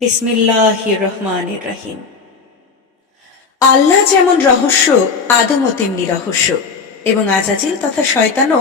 বিসমিল্লাহির রহমানির রহিম। আল্লাহ যেমন রহস্য, আদমও তেমনি রহস্য, এবং আজাজিল তথা শয়তানও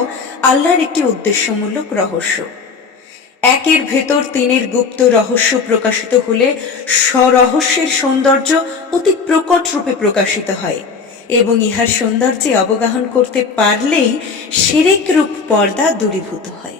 আল্লাহর একটি উদ্দেশ্যমূলক রহস্য। একের ভেতর তিনের গুপ্ত রহস্য প্রকাশিত হলে স্বরহস্যের সৌন্দর্য অতি প্রকট রূপে প্রকাশিত হয়, এবং ইহার সৌন্দর্যে অবগাহন করতে পারলেই শিরিক রূপ পর্দা দূরীভূত হয়।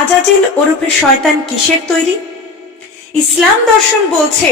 আজাজিল ওরফে শয়তান কিসের তৈরি? ইসলাম দর্শন বলছে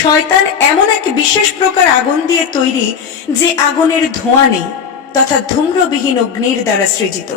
শয়তান এমন এক বিশেষ প্রকার আগুন দিয়ে তৈরি যে আগুনের ধোঁয়া নেই তথা ধূম্রবিহীন অগ্নির দ্বারা সৃজিত।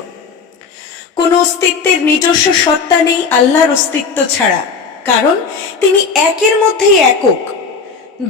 কোন অস্তিত্বের নিজস্ব সত্তা নেই আল্লাহর অস্তিত্ব ছাড়া, কারণ তিনি একের মধ্যেই একক।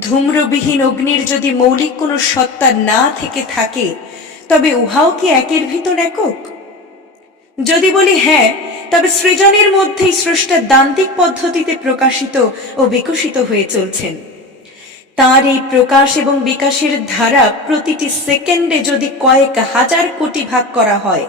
ধূম্রবিহীন অগ্নির যদি মৌলিক কোনো সত্তা না থেকে থাকে, তবে উহাও কি একের ভিতর একক? যদি বলি হ্যাঁ, তবে সৃজনের মধ্যেই স্রষ্টা দান্তিক পদ্ধতিতে প্রকাশিত ও বিকশিত হয়ে চলছেন। তার এই প্রকাশ এবং বিকাশের ধারা প্রতিটি সেকেন্ডে যদি কয়েক হাজার কোটি ভাগ করা হয়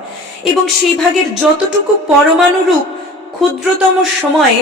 এবং সেই ভাগের যতটুকু পরমাণুরূপ ক্ষুদ্রতম সময়ে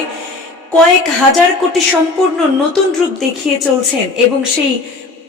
কয়েক হাজার কোটি সম্পূর্ণ নতুন রূপ দেখিয়ে চলছেন, এবং সেই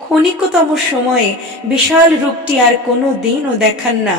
ক্ষণিকতম সময়ে বিশাল রূপটি আর কোনো দিনও দেখান না,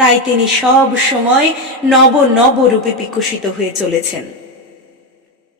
তাই তিনি সব সময় নব নব রূপে বিকশিত হয়ে চলেছেন।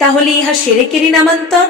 তাহলে ইহা শিরকেরই নামান্তর।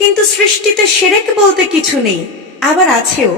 কিন্তু সৃষ্টিতে শিরক বলতে কিছু নেই, আবার আছেও।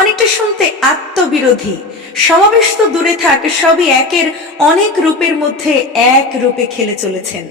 অনেকটা শুনতে আত্মবিরোধী। সমাবেশ তো দূরে থাক, সবই একের অনেক রূপের মধ্যে এক রূপে খেলে চলেছেন।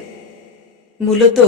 মূলত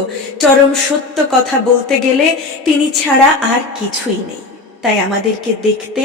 চরম সত্য কথা বলতে গেলে তিনি ছাড়া আর কিছুই নেই। তাই আমাদেরকে দেখতে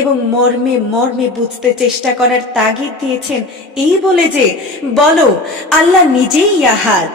এবং মর্মে মর্মে বুঝতে চেষ্টা করার তাগিদ দিয়েছেন এই বলে যে, বলো আল্লাহ নিজেই আহাদ।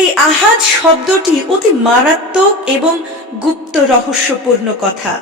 এই আহাদ শব্দটি অতি মারাত্মক এবং গুপ্ত রহস্যপূর্ণ কথা।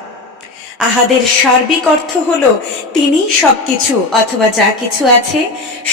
আহাদের সার্বিক অর্থ হলো তিনি সবকিছু অথবা যা কিছু আছে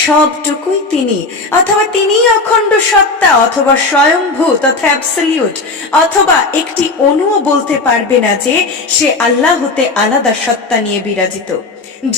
সবটুকুই তিনি, অথবা তিনিই অখণ্ড সত্তা, অথবা স্বয়ংভূ তথা অ্যাবসলিউট, অথবা একটি অণুও বলতে পারবে না যে সে আল্লাহ হতে আলাদা সত্তা নিয়ে বিরাজিত।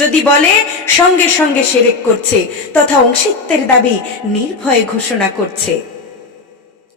যদি বলে, সঙ্গে সঙ্গে শিরক করছে তথা অংশিত্বের দাবি নির্ভয়ে ঘোষণা করছে।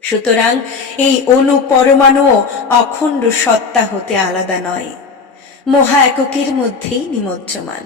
সুতরাং এই অণু পরমাণুও অখণ্ড সত্তা হতে আলাদা নয়, মহা এককের মধ্যেই নিমজ্জমান।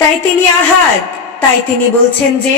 তাই তিনি আহাদ। তাই তিনি বলছেন যে,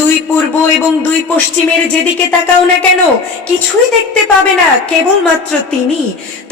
দুই পূর্ব এবং দুই পশ্চিমের যেদিকে তাকাও না কেন কিছুই দেখতে পাবে না, কেবলমাত্র তিনি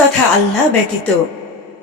তথা আল্লাহ ব্যতীত।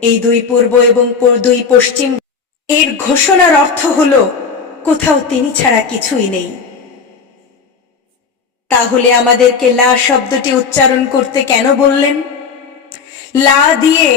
এই দুই পূর্ব এবং দুই পশ্চিম এর ঘোষণার অর্থ হলো কোথাও তিনি ছাড়া কিছুই নেই। তাহলে আমাদেরকে লা শব্দটি উচ্চারণ করতে কেন বললেন? লা দিয়ে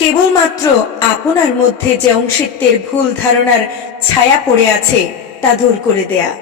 কেবলমাত্র আপনার মধ্যে যে অংশিত্বের ভুল ধারণার ছায়া পড়ে আছে তা দূর করে দেয়া।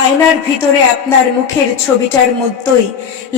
আয়নার ভিতরে আপনার মুখের ছবিটার মধ্যেই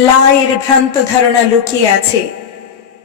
লা এর ভ্রান্ত ধারণা লুকিয়ে আছে,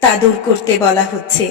তা দূর করতে বলা হচ্ছে।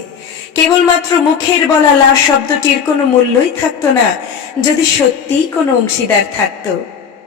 কেবলমাত্র মুখের বলা লা শব্দটির কোনো মূল্যই থাকতো না যদি সত্যিই কোনো অংশীদার থাকতো।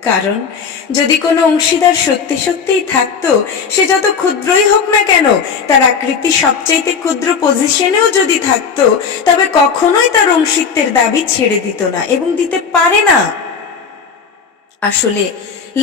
কারণ যদি কোনো অংশীদার সত্যি সত্যিই থাকতো, সে যত ক্ষুদ্রই হোক না কেন, তার আকৃতি সবচাইতে ক্ষুদ্র পজিশনেও যদি থাকতো, তবে কখনোই তার অংশিত্বের দাবি ছেড়ে দিত না এবং দিতে পারে না। আসলে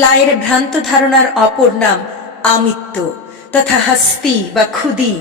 লায়ের ভ্রান্ত ধারণার অপর নাম আমিত্ব তথা হাস্তি বা ক্ষুদি।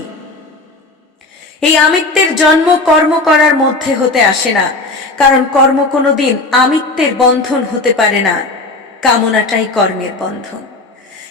এই আমিত্বের জন্ম কর্ম করার মধ্যে হতে আসে না, কারণ কর্ম কোনোদিন আমিত্বের বন্ধন হতে পারে না। কামনাটাই কর্মের বন্ধন।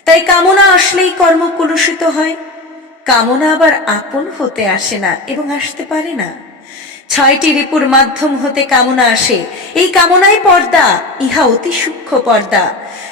তাই কামনা আসলেই কর্ম কলুষিত হয়। কামনা আবার আপন হতে আসে না এবং আসতে পারে না। 6টি রিপুর মাধ্যম হতে কামনা আসে। এই কামনাই পর্দা, ইহা অতি সূক্ষ্ম পর্দা।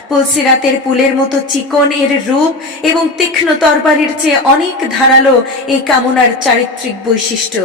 পুলসিরাতের পুলের মতো চিকন এর রূপ এবং তীক্ষ্ণ তরবারির চেয়ে অনেক ধারালো এই কামনার চারিত্রিক বৈশিষ্ট্য।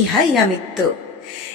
ইহাই আমিত্ব।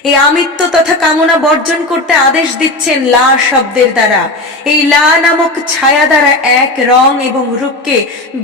এই আমিত্ব তথা কামনা বর্জন করতে আদেশ দিচ্ছেন লা শব্দের দ্বারা। এই লা নামক ছায়া দ্বারা এক রং এবং রূপকে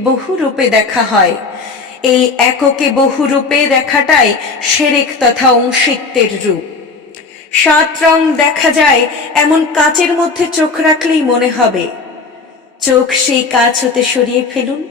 বহু রূপে দেখা হয়। এই এককে বহু রূপে দেখাটাই শিরক তথা অংশিত্বের রূপ। 7 রং দেখা যায় এমন কাচের মধ্যে চোখ রাখলেই মনে হবে। চোখ সেই কাচ হতে সরিয়ে ফেলুন,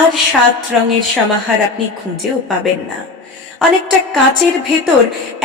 আর 7 রঙের সমাহার আপনি খুঁজেও পাবেন না। অনেকটা কাচের ভেতর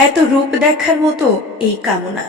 এত রূপ দেখার মতো এই কামনা।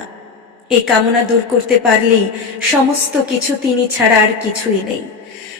এই কামনা দূর করতে পারলেই সমস্ত কিছু তিনি ছাড়া আর কিছুই নেই,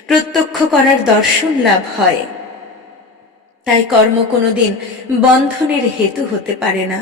প্রত্যক্ষ করার দর্শন লাভ হয়। তাই কর্ম কোনোদিন বন্ধনের হেতু হতে পারে না।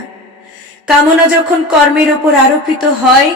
কামনা যখন কর্মের ওপর আরোপিত হয়,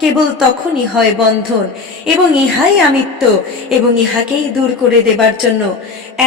কেবল তখনই হয় বন্ধন, এবং ইহাই আমিত্ব, এবং ইহাকেই দূর করে দেবার জন্য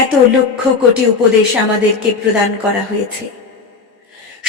এত লক্ষ কোটি উপদেশ আমাদেরকে প্রদান করা হয়েছে।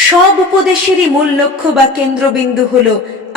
সব উপদেশেরই মূল লক্ষ্য বা কেন্দ্রবিন্দু হল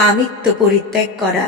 আমিত্ব পরিত্যাগ করা।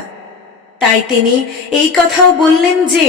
তাই তিনি এই কথাও বললেন যে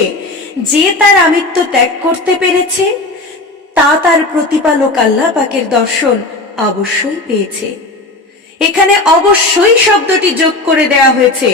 যে তার আমিত্ব ত্যাগ করতে পেরেছে তা তার প্রতিপালক আল্লাহ পাকের দর্শন অবশ্যই পেয়েছে। এখানে অবশ্যই শব্দটি যোগ করে দেওয়া হয়েছে,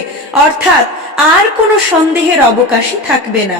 অর্থাৎ আর কোনো সন্দেহের অবকাশই থাকবে না।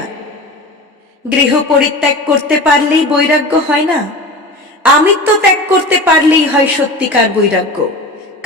গৃহ পরিত্যাগ করতে পারলেই বৈরাগ্য হয় না, আমিত্ব ত্যাগ করতে পারলেই হয় সত্যিকার বৈরাগ্য।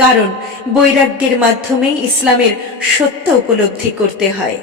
কারণ বৈরাগ্যের মাধ্যমেই ইসলামের সত্য উপলব্ধি করতে হয়।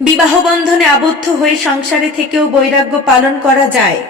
বিবাহ বন্ধনে আবদ্ধ হয়ে সংসারে থেকেও বৈরাগ্য পালন করা যায়,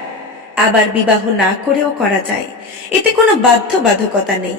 আবার বিবাহ না করেও করা যায়, এতে কোনো বাধ্যবাধকতা নেই।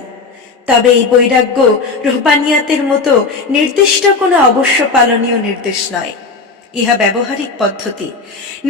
তবে এই বৈরাগ্য রুহবানিয়াতের মতো নির্দিষ্ট কোনো অবশ্য পালনীয় নির্দেশ নয়। ইহা ব্যবহারিক পদ্ধতি,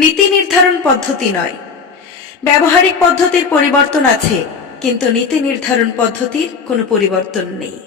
নীতি নির্ধারণ পদ্ধতি নয়। ব্যবহারিক পদ্ধতির পরিবর্তন আছে, কিন্তু নীতি নির্ধারণ পদ্ধতির কোনো পরিবর্তন নেই।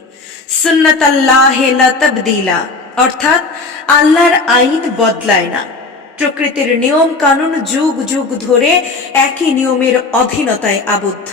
সুন্নাতাল্লাহি লা তাবদীলা, অর্থাৎ আল্লাহর আইন বদলায় না। প্রকৃতির নিয়ম কানুন যুগ যুগ ধরে একই নিয়মের অধীনতায় আবদ্ধ।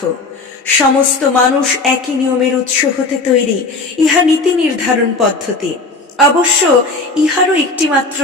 সমস্ত মানুষ একই নিয়মের উৎস হতে তৈরি, ইহা নীতি নির্ধারণ পদ্ধতি। অবশ্য ইহারও একটি মাত্র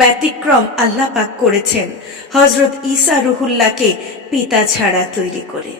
ব্যতিক্রম আল্লাহ পাক করেছেন, হযরত ঈসা রুহুল্লাহকে পিতা ছাড়া তৈরি করে।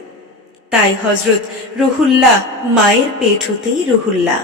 তাই হযরত রুহুল্লাহ মায়ের পেট হতেই রুহুল্লাহ,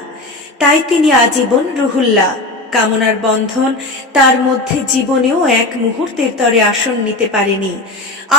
তাই তিনি আজীবন রুহুল্লাহ। কামনার বন্ধন তার মধ্যে জীবনেও এক মুহূর্তের তরে আসন নিতে পারেনি।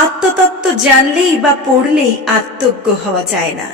আত্মতত্ত্ব জানলেই বা পড়লেই আত্মজ্ঞ হওয়া যায় না।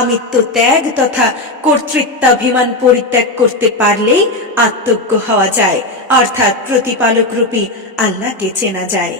আমিত্ব ত্যাগ তথা কর্তৃত্বাভিমান পরিত্যাগ করতে পারলেই আত্মজ্ঞ হওয়া যায়, অর্থাৎ প্রতিপালক রূপী আল্লাহকে চেনা যায়।